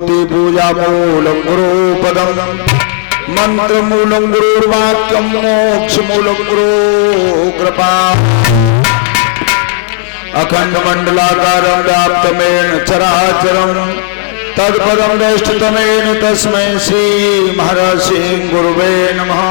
पूजा मूलं गुरुपदं मंत्र मूलं गुरुर्वाक्यं मोक्ष मूलं गुरु कृपा अखंड मंडलाकारं व्याप्तमेन चराचरं तत्पदं वेष्टितमेन तस्मै श्री महर्षि गुरुवे नमः।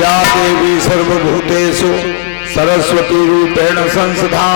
या देवी सर्वभूतेषु सरस्वती रूपेण संस्था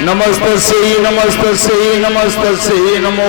नमस्तस्यै नमस्तस्यै नमस्तस्यै नमो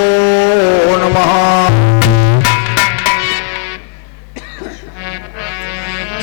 नमः।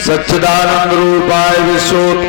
सच्चिदानंद रूपाय विश्वोत्पत्त्यादि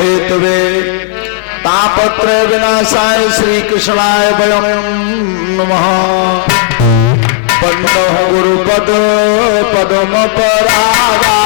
हेतवे तापत्रय विनाशाय श्री कृष्णाय वयं नमः। बंदो गुरुपद पद्म परागा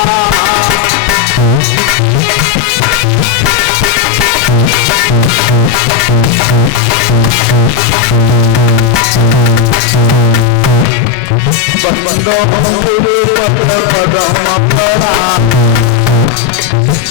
बंदो गुरुपद पद्म परागा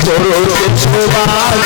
गुरु सुभाष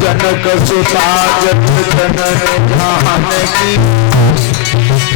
जनक सुता जत जनन जानकी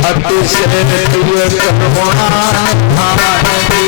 अतिशय प्रिय करुणा जानकी।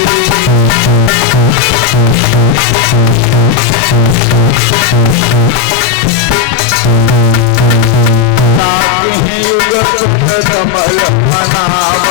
कमल मनाव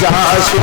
जासु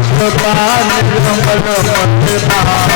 निर्मल मत भाव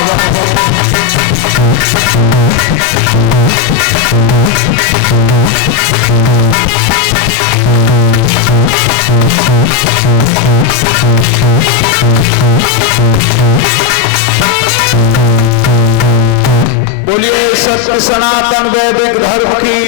बोलिए सत्य सनातन वैदिक धर्म की।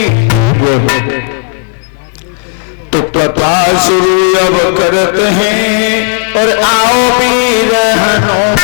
तो कथा शुरू अब करते हैं और आओ वीर हनुमान।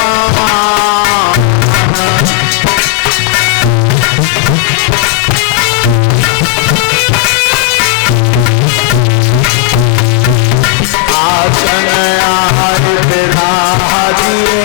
आसन आहार विराजिए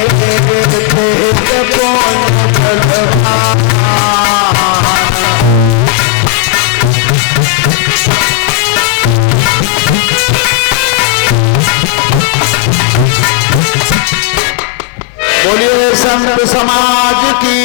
बोलिए संत समाज की।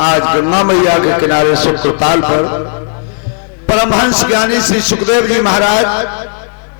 आज गंगा मैया के किनारे शुक्रताल पर परमहंस ज्ञानी श्री सुखदेव जी महाराज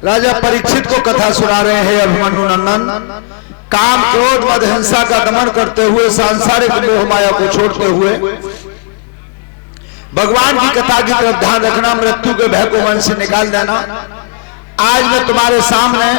राजा परीक्षित को कथा सुना रहे हैं। अभिमन्यु नंदन काम क्रोध मद हिंसा का दमन करते हुए सांसारिक मोह माया को छोड़ते हुए भगवान की कथा की तरफ ध्यान रखना, मृत्यु के भय को मन से निकाल देना। आज मैं तुम्हारे सामने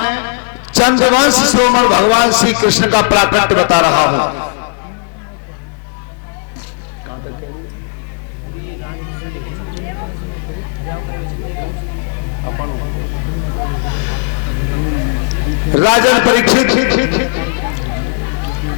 चंद्रवंश श्रोमण भगवान श्री कृष्ण का प्राकट्य बता रहा हूं। राजन परीक्षित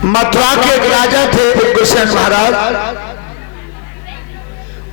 मथुरा के एक राजा थे उग्रसेन महाराज।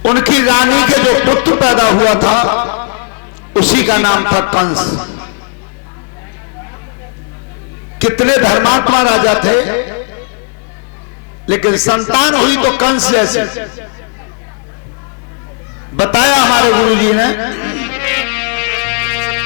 उनकी रानी के जो पुत्र पैदा हुआ था उसी का नाम था कंस। कितने धर्मात्मा राजा थे, लेकिन संतान हुई तो कंस जैसे। बताया हमारे गुरुजी ने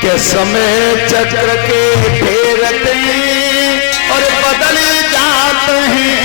कि समय चक्र के फेरते और बदल जाते हैं।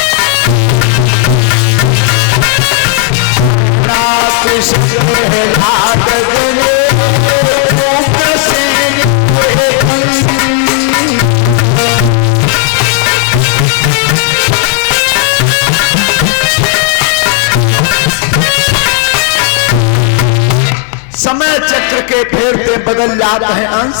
समय चक्र के फेरते बदल जाते हैं अंश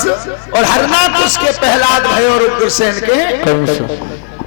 और हरनाथ उसके प्रहलाद भय और उग्रसेन के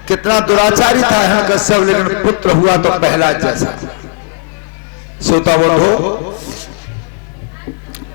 कितना दुराचारी था हिरण्यकश्यप, लेकिन पुत्र हुआ तो पहला जैसा। श्रोता बंधु,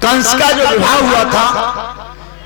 कंस का जो विवाह हुआ था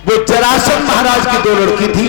वो जरासंध महाराज की दो लड़की थी,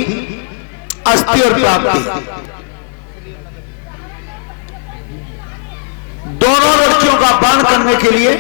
अस्ति और प्राप्ति। दोनों लड़कियों का वर्ण करने के लिए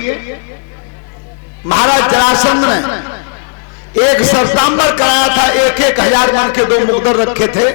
महाराज जरासंध ने एक सरतांबर कराया था, 1,000 मन के 2 मुकदर रखे थे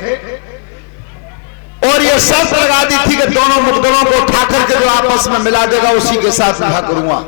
और ये शर्त लगा दी थी कि दोनों मुकदरों को उठा करके जो आपस में मिला देगा उसी के साथ विवाह करूंगा।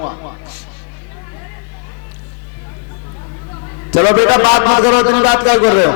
चलो बेटा बात मत करो, इतनी बात क्या कर रहे हो।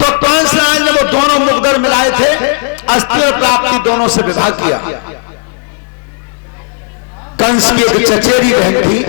तो कंस राज ने वो दोनों मुकदर मिलाए थे, अस्ति और प्राप्ति दोनों से विवाह किया। कंस की एक चचेरी बहन थी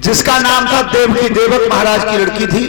जिसका नाम था देवकी, देवक महाराज की लड़की थी।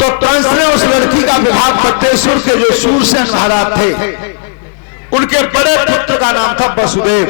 तो कंस ने उस लड़की का विवाह बटेश्वर के जो शूरसेन महाराज थे उनके बड़े पुत्र का नाम था वसुदेव।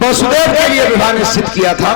वसुदेव के लिए विवाह निश्चित किया था।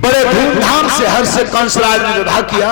बड़े धूमधाम से हर्ष से कंसराज ने विवाह किया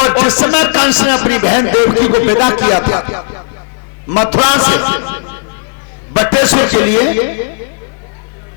और जिस समय कंस ने अपनी बहन देवकी को विदा किया था मथुरा से बटेश्वर के लिए,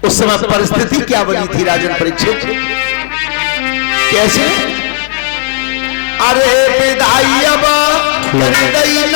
उस समय परिस्थिति क्या बनी थी राजन परीक्षित? कैसे? अरे विदाई अब नगर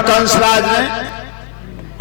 कंसराज ने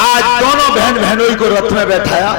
आज दोनों बहन बहनोई को रथ में बैठाया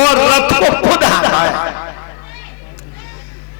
और रथ को खुद हाँकाया।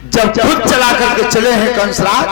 जब खुद चला करके चले हैं कंसराज,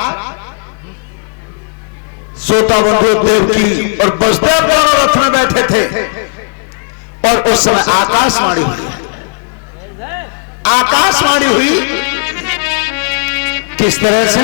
श्रोता बंधु देवकी और वसुदेव दोनों रथ में बैठे थे और उस समय आकाशवाणी हुई। आकाशवाणी हुई किस तरह से?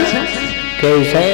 कैसे?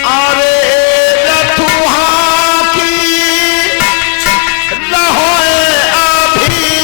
अरे रथुहा की रहोए अभिमानी,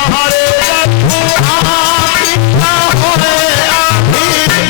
अरे रथुहा की रहोए अभिमानी।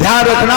ध्यान रखना,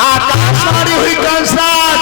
आकाशवाणी हुई कंसराज,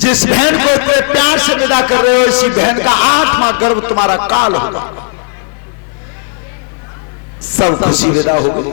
जिस बहन को इतने प्यार से विदा कर रहे हो, इसी बहन का 8वां गर्भ तुम्हारा काल होगा। सब खुशी विदा हो गई।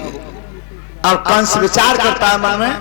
अब कंस विचार करता है मन में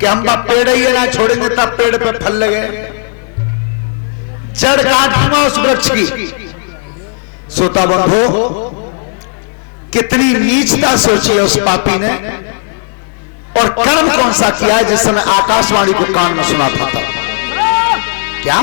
कि हम बाप पेड़ ही ना छोड़ेंगे, तब पेड़ पे फल लगे, जड़ काटूंगा उस वृक्ष की। सोता बंधो, कितनी नीचता सोची है उस पापी ने, और कर्म कौन सा किया है जिस समय आकाशवाणी को कान में सुना था। क्या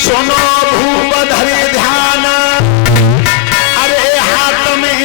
सुनो भूपधरे ध्यान, अरे हाथ में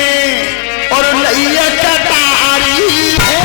और लइया कटारी है।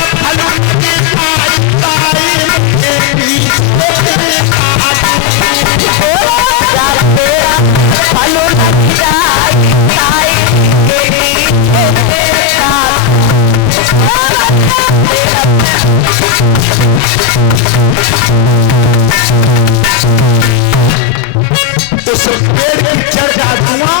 उस पेड़ की जड़ का धुआं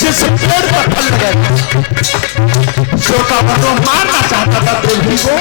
जिस पेड़ पर फल लगे, श्रोता बंधु मारना चाहता था प्रेमी को,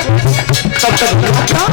तब तक था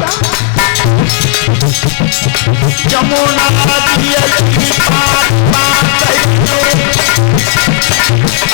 यमुना नदी की पार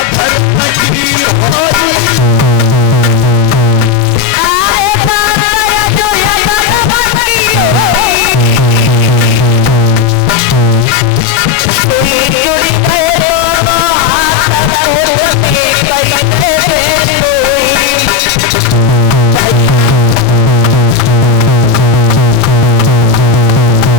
अधर्म की होली।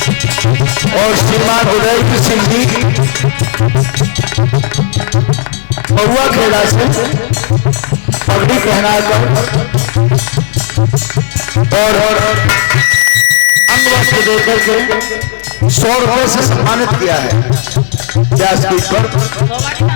और श्रीमान उदय सिंह जी महुआ खेड़ा से पगड़ी पहनाकर और अंग वस्त्र देकर के 100 रुपये से सम्मानित किया है। व्यासपीठ पर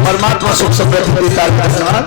परमात्मा सुख समृद्धि का धन्यवाद।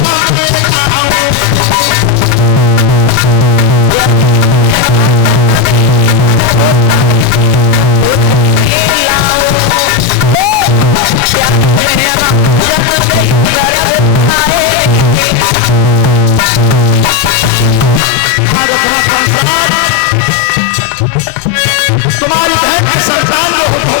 तुम्हारी बहन की संतान जो होगी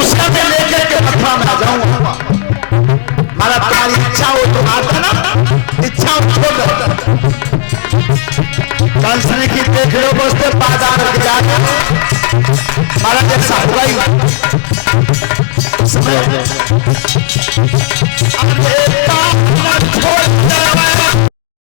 उसका मैं लेकर के मथुरा में आ जाऊंगा। मारा तुम्हारी इच्छा हो तो आता ना, इच्छा छोड़ दो। कंस ने की देख लो बसते बाजार के जाकर मारा जैसा हुआ ही